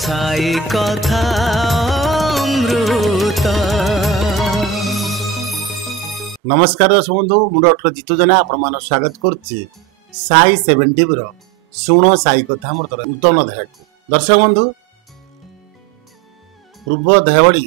साई कथा अमृत। नमस्कार दर्शक बंधु मुझे डॉक्टर जीतू जेना आपण स्वागत करुच्ची साई 7 टीवी शुण साई कथा मोर नूतन अध्याय को। दर्शक बंधु पूर्व अध्यायवड़ी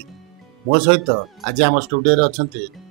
मो सहित आज आम स्टूडियो अच्छा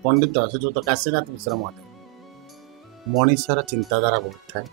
पंडित श्रीजुत काशीनाथ मिश्र महोदय। मनीषर चिंताधारा बहुत थाए,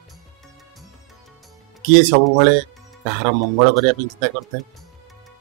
किए सब बेले कहार मंगल करने चिंता करते,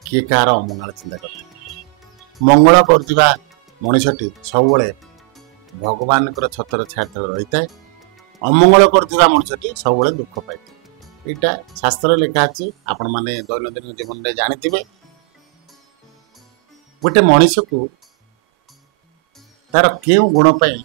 किए कहार अमंगल चिंता करते। मंगल कर मनीषटी सब भगवान छतर छाड़ तले रही है, अमंगल कर मनुष्यटी सब दुख पाई। यहाँ शास्त्र लिखा अच्छी आपण मैंने दैनंदिन जीवन में जानी। गोटे मनीष को तार क्यों गुण पाई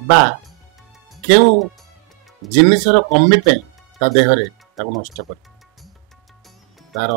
बा क्यों जिनिसर कमी पे ता देहरे ताको नष्ट कर तार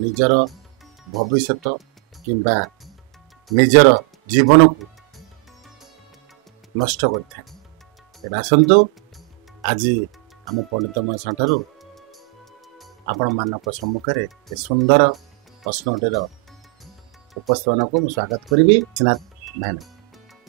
निजर भविष्यत किंबा निजर जीवन को नष्ट कर। आसतु आज आम पंडितमय ठार आपण मान सम्मुखें सुंदर प्रश्नटीर उपस्थापन को स्वागत करी।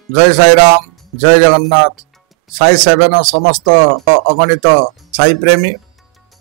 जय साई राम, जय जगन्नाथ। साई 7 समस्त अगणित साई प्रेमी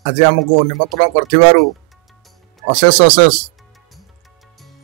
आज आमको निमंत्रण करथिबारु अशेष अशेष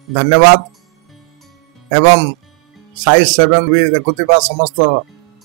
धन्यवाद। एवं साई 7 भी देखुथिबा समस्त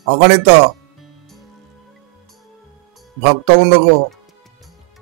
अगणित भक्तवृंद को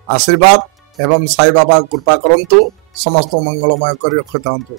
आशीर्वाद एवं साई बाबा कृपा करंतु, समस्त मंगलमय कर रखिथांतु।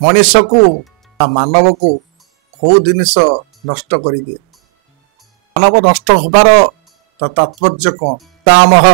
मनुष्य को मानव को कौ जिनिस नष्ट कर दिए। मानव नष्ट होबार तात्पर्य कौन? पितामह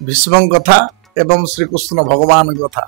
भीष्म कथा एवं श्रीकृष्ण भगवान कथा।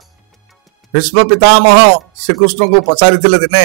भीष्म पितामह श्रीकृष्ण को पचारि दिने,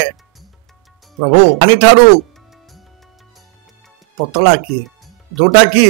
प्रभु पानी ठारू पतला किए, जोटा कि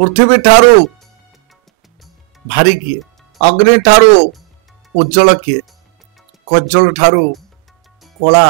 पृथ्वी ठारू भारी किए, अग्नि ठारू उज्जवल किए, कज्जल ठारू कला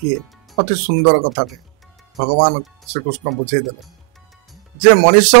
किए। अति सुंदर कथा भगवान श्रीकृष्ण बुझेदेले जे मनुष्य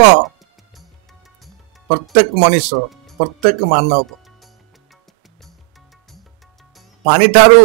प्रत्येक मानव पानी ठारू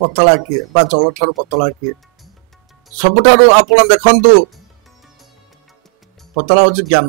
पतला किए बा जल ठारू पतला किए। सबुठारू आपण देखंतु पतला होची ज्ञान।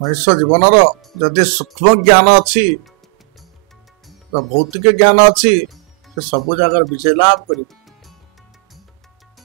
मनुष्य जीवन जदि सूक्ष्म ज्ञान अच्छी तो भौतिक ज्ञान अच्छी से सब जगह विजय लाभ कर।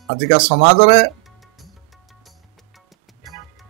आजिका समाज रे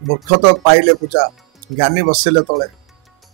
मूर्ख तो पाइले पूजा, ज्ञानी बसिले तले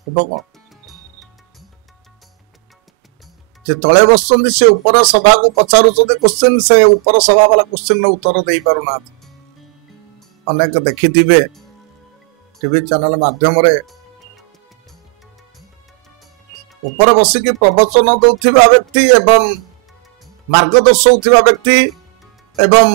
कौन? जे तले बसुंट से ऊपर सभा को पचारुंट क्वेश्चन, से ऊपर सभा वाला क्वेश्चन उत्तर दे पारुना। अनेक देखि टीवी चैनल माध्यम रे ऊपर बसिकी प्रवचन दौथिबा व्यक्ति एवं मार्गदर्श होथिबा व्यक्ति एवं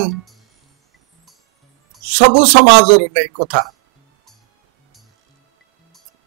सबु समाज रे कथा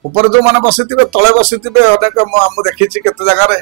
ऊपर जो माने बसिथिबे तले बसिथिबे। अनेक हम देखिछि केते जगह रे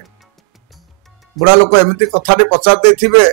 बुढ़ा लोक एमती कथाटी पचार देथिबे,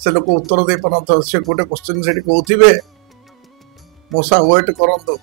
से लोक उत्तर दे पारन। से गोटे क्वेश्चन सेठी कहउथिबे, मोसा वेट करंतो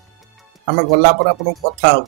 आमे गला पर आपन कथा हो।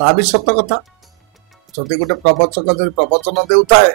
ता भी सत्य कथा। जदि गोटे प्रवचक जदि प्रवचन देउथाए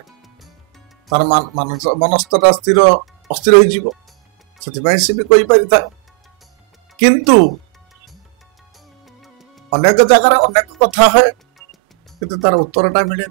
तार मनस्तटा स्थिर अस्थिर हो जीवो, सेथिबाई से भी कहि परिथाए। किंतु अनेक जगह अनेक कथा है किंतु तार उत्तरटा मिले।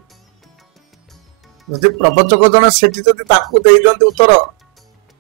जदि प्रवचक जने सेठी जदि ताकू देई दंते उत्तर,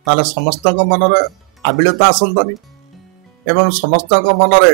ताले समस्त मन रे आबिलता आसंतानी एवं समस्त मन रे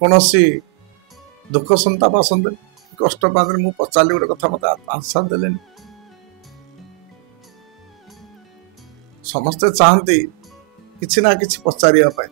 कोनोसी दुख संताप आसंतानी, कष्ट पादे। मु पचाली गोटे कथा मत आंसर देले। समस्ते चाहती किछि ना किछि पचारिया पाए,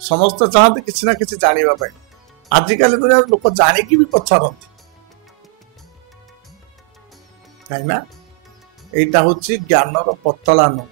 समस्ते चाहती किछि ना किछि जानिबा पाए। आजिकल दुनिया लोक जानिकी भी पचारती कहीं एटा हूँ ज्ञानर पतला नु,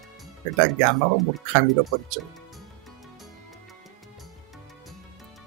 एटा ज्ञानर मूर्खामीर परिचय।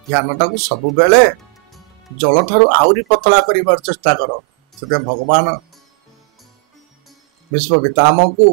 ज्ञानटा को सब बेले जल ठारू आउरी पतला करिवार चेष्टा कर। से भगवान विश्व पितामह को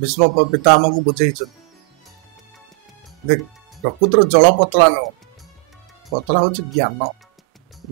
भीष्म पितामह को बुझे देख प्रकृतर जल पतला नुह पतला हूँ ज्ञान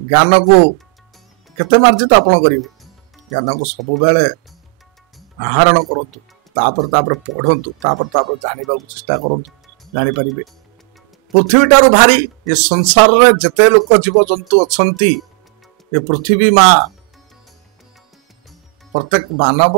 ज्ञान को केते मार्जित आप करेंगे ज्ञान को सब बेले आहरण करतु पढ़तु जानवा चेष्टा करूँ जापर पृथ्वी ठारू भारी ये संसार रे जिते लोक जीव जंतु अच्छी ये पृथ्वी माँ प्रत्येक मानव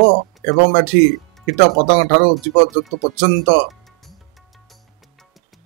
एवं एठी कीट पतंग ठारू जीव जंतु पर्यंत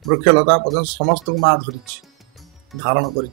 वृक्षलता पर्यंत समस्त माँ धरी धारण करी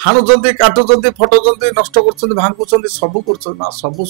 हाणुंट काटुंट फटुंट नष्ट कर भांगुंट सब कर सब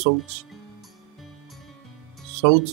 शौच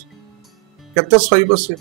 केते सहीब सी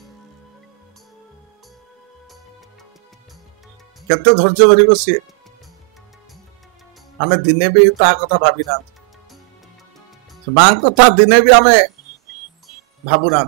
केते धैर्य धर सी आमे दिने भी ता कथा भावी ना मां कथा दिने भी आमे भावु ना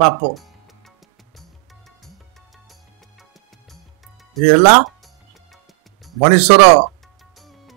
पाप ये मनुष्यर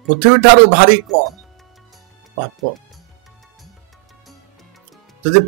पृथ्वी ठारू भारी कौन पाप जदि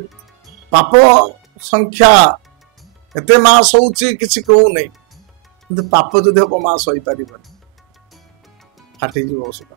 पाप संख्या एते मास होची किसी कहू नहीं किंतु पाप जदि हम मास होई परिबन फाटी जीव सुधा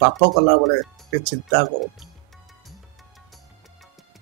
पाप कला बेले चिंता करो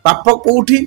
पाप कोठी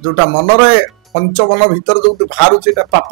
जोटा मनरे पंचमन भीतर जो बाहर पाप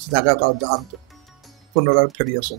से जगह का जातु पुनराय फेरी आस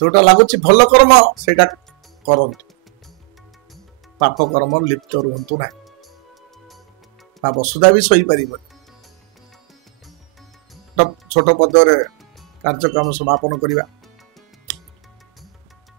जोटा लगुच भल कर्म से करंतु पाप कर्म लिप्त रुहतु ना माँ वसुधा भी सही पार छोट पदरे कार्यक्रम समापन करवा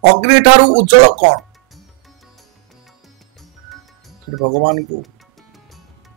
अग्नि ठारू उज्जवल कौन भगवान को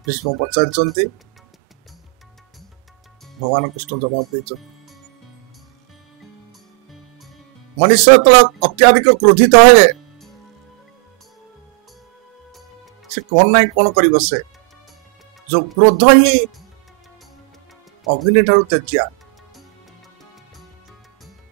भीष्म पचार भगवान कृष्ण जवाब दे मनुष्य तो अत्याधिक क्रोधित है से कौन ना कौन कर से जो क्रोध ही अग्नि ठारू तेजिया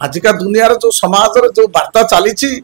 आजिका दुनिया जो समाज जो वार्ता चली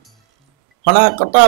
हणा कटा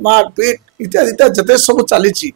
मार पीट इत्यादि जिते सब चली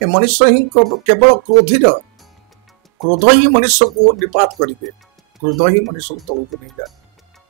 मनुष्य ही केवल क्रोध ही मनुष्य को निपात करदे क्रोध ही मनुष्य को तौक नहीं जाए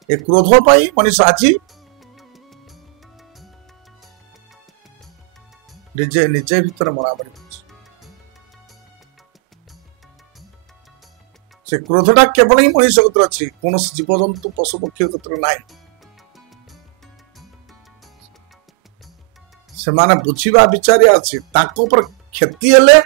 ए क्रोध पर मनुष्य आज निजे निजे भीतर मरामरी से क्रोधटा केवल ही मनुष्य क्षेत्र अच्छी कौन जीवजंतु पशु पक्षी क्षेत्र ना से माने बुझीबा विचारिया अच्छी क्षति हेले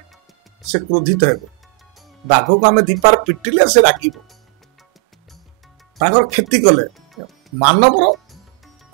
से क्रोधित हेबे बाघ को आम दीपार पिटिले से रागिब क्षति कले मानव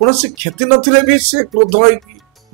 कौन क्षति नथिले भी से क्रोध होई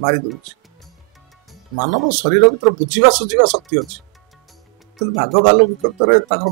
मारी दउछि मानव शरीर भीतर बुझीबा सुझीबा शक्ति अच्छी कि बाघ बाल विकत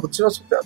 बुझा शक्ति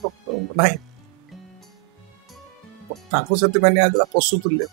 ना से निया पशु तुल्य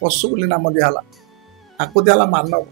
पशु बोली नाम दिहला आपको दिहला मानव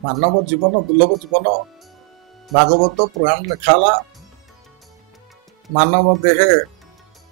मानव जीवन दुर्लभ जीवन भागवत पुराण लिखाला मानव देह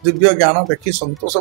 दिव्य ज्ञान देखी संतोष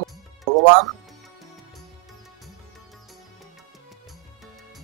भगवान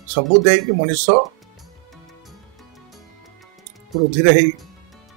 सबू दे कि मनुष्य क्रोधी रही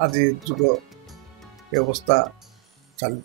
आज जुग ये अवस्था चली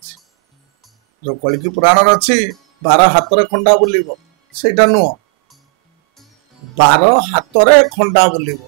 जो कलिकी पुराण अच्छी 12 हाथ खंडा बुलिब सेटा नुह 12 हाथ खंडा बुलिब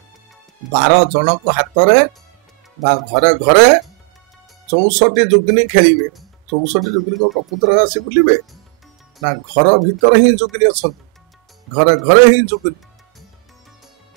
12 जन को हाथ घरे घरे 64 जुगनी खेलिबे 64 जुगनी को प्रकृत आसी बुलिबे ना घर भीतर ही जुगनी अच्छा घरे घरे ही जुगनी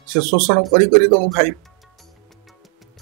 से शोषण करी करी तुम खाई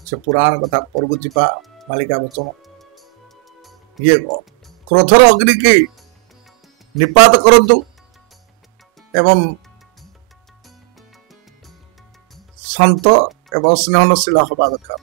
से पुराण कथा परगु जीवा मालिका वचन ये क्रोधर अग्नि की निपात करंतु एवं शांत एवं स्नेहनशील हवा दरकार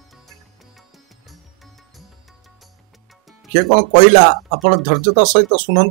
किए कौन कहला आप धैर्यता सहित शुणु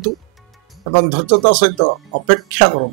एवं धैर्यता सहित अपेक्षा करूँ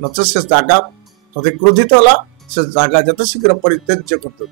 नचे से जगह जदि क्रोधित है से जगह जते शीघ्र परित्यज्य करते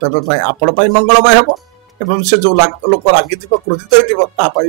तबे आपण मंगलमय हम एवं से जो लोक रागी क्रोधित होती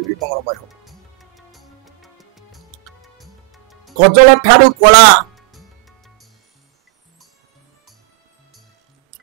भी मंगलमय हम। कजल ठारू कला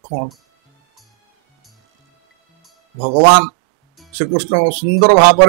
कौन भगवान श्रीकृष्ण सुंदर भाव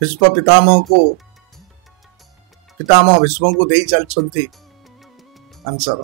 भीष्म पितामह भीष्म को दे चलती आंसर।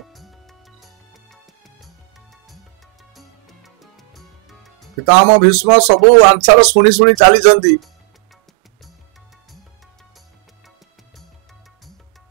पितामह भीष्म सबू आंसर शुणी शुणी चली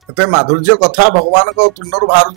एते माधुर्य कथा भगवान को तुंडर बाहर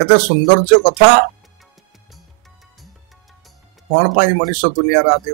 एते सौंदर्य कथा कौन पाई मनुष्य दुनिया आदि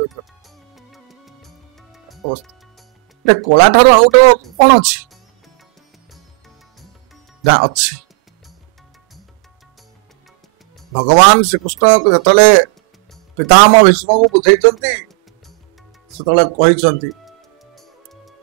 कला ठार आउटे कौन अच्छी अच्छी भगवान श्रीकृष्ण जो पितामह भीष्म को बुझे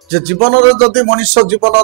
से जीवन जदि मनुष्य जीवन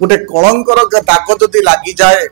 गोटे कलंकर दाग जदि लगी जाए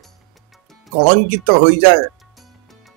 कलंकित हो जाए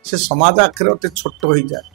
से समाज आखिर अति छोट हो जाए।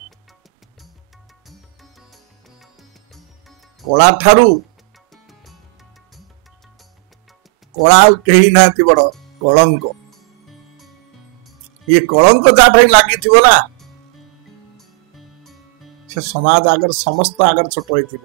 कला ठारू कला कहीं ना बड़ कलंक ये कलंक जहाँ लगी ना से समाज आगर समस्त आगर छोट हो।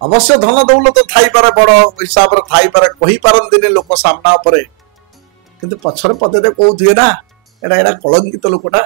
अवश्य धन दौलत थाई पारे बड़ हिसाब से थाई पारे कही पारंती लोक सामना पर किंतु पछरे पदे कहते ना एटा एटा कलंकित लोकटा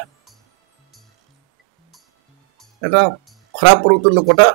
एटा खराब प्रवृत्ति लोकटा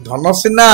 धन सीना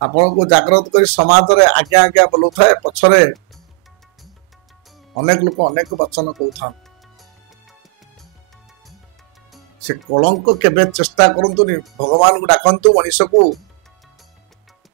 आपण को जागृत कर समाज रे आज्ञा आज्ञा बोलू थाए पछरे अनेक लोक अनेक वचन कहता से कलंक केबे चेष्टा करंतुनी भगवान को डाकंतु मनुष्य को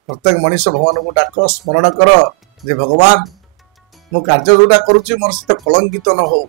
प्रत्येक मनुष्य भगवान को डाक स्मरण कर जे भगवान मो कार्य जोटा करुच्ची मोर सहित कलंकित न हो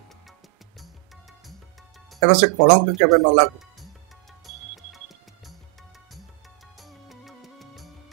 एवं से कलंक केबे न लागू।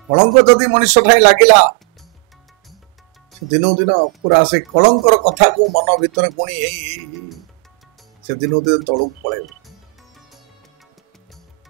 कलंक जदि मनुष्य ठाई लागिला दिनों दिन पूरा से कलंकर कथा को मन भीतर गुणी से दिनों दिन तलू पड़े।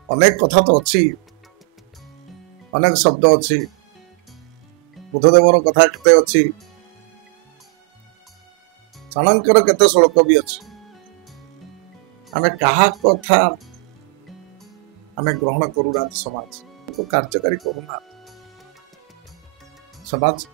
अनेक कथा तो अच्छी अनेक शब्द अच्छी बुद्धदेवर कथा केते अच्छी चाणक्यर केते श्लोक भी अच्छी आमे कहा कथा आमे ग्रहण करूना समाज को कार्यकारी करूना समाज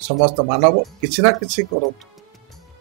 समस्त मानव किसी ना किसी करूँ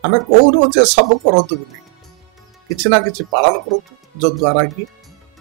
आमे कहूँ जे सब करूँ किसी ना किसी पालन करूँ जो द्वारा कि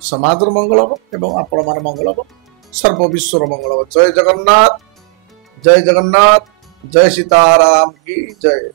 समाज मंगल हम एवं आपण मान मंगल हम सर्व विश्वर मंगल हम। जय जगन्नाथ जय सीताराम की जय।